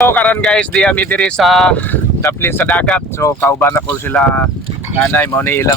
So karon guys, di ami diri sa daplin sa dagat. So kauban ako sila nanay mo ni ilang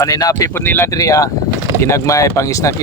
paninapi po nila diri ginagmay pang snack.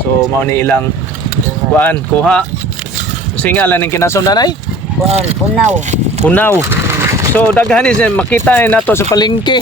So mao ni ilang kuha. Singalan ning kinason nanay? Punaw. So daghan ni makita nato sa palengke.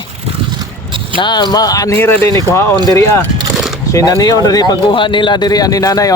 Na maanhira din ni kuhaon diri So inaniyo diri pagkuha nila diri ani nanay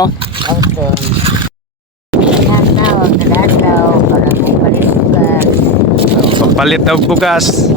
Pampalit daw bugas.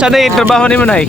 Saan na yung trabaho ni mo, Nay?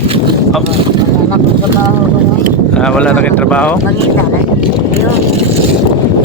Wala na kayong trabaho?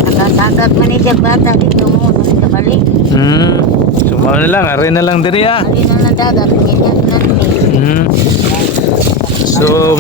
Nakatagat man ni bata dito mo sa balik. Sumaw na lang, ari na lang diri Ari na lang dagat So,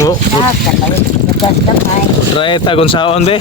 try ta kung saon be.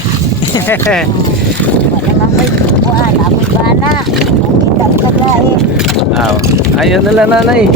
Ayun na lang nanay.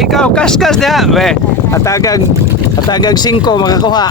Ikaw kaskas dia be. Atagag 5 makakuha.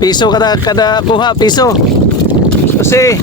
Piso kada kuha piso. Kasi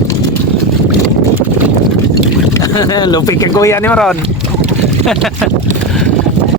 lupi ka kuya ni maron.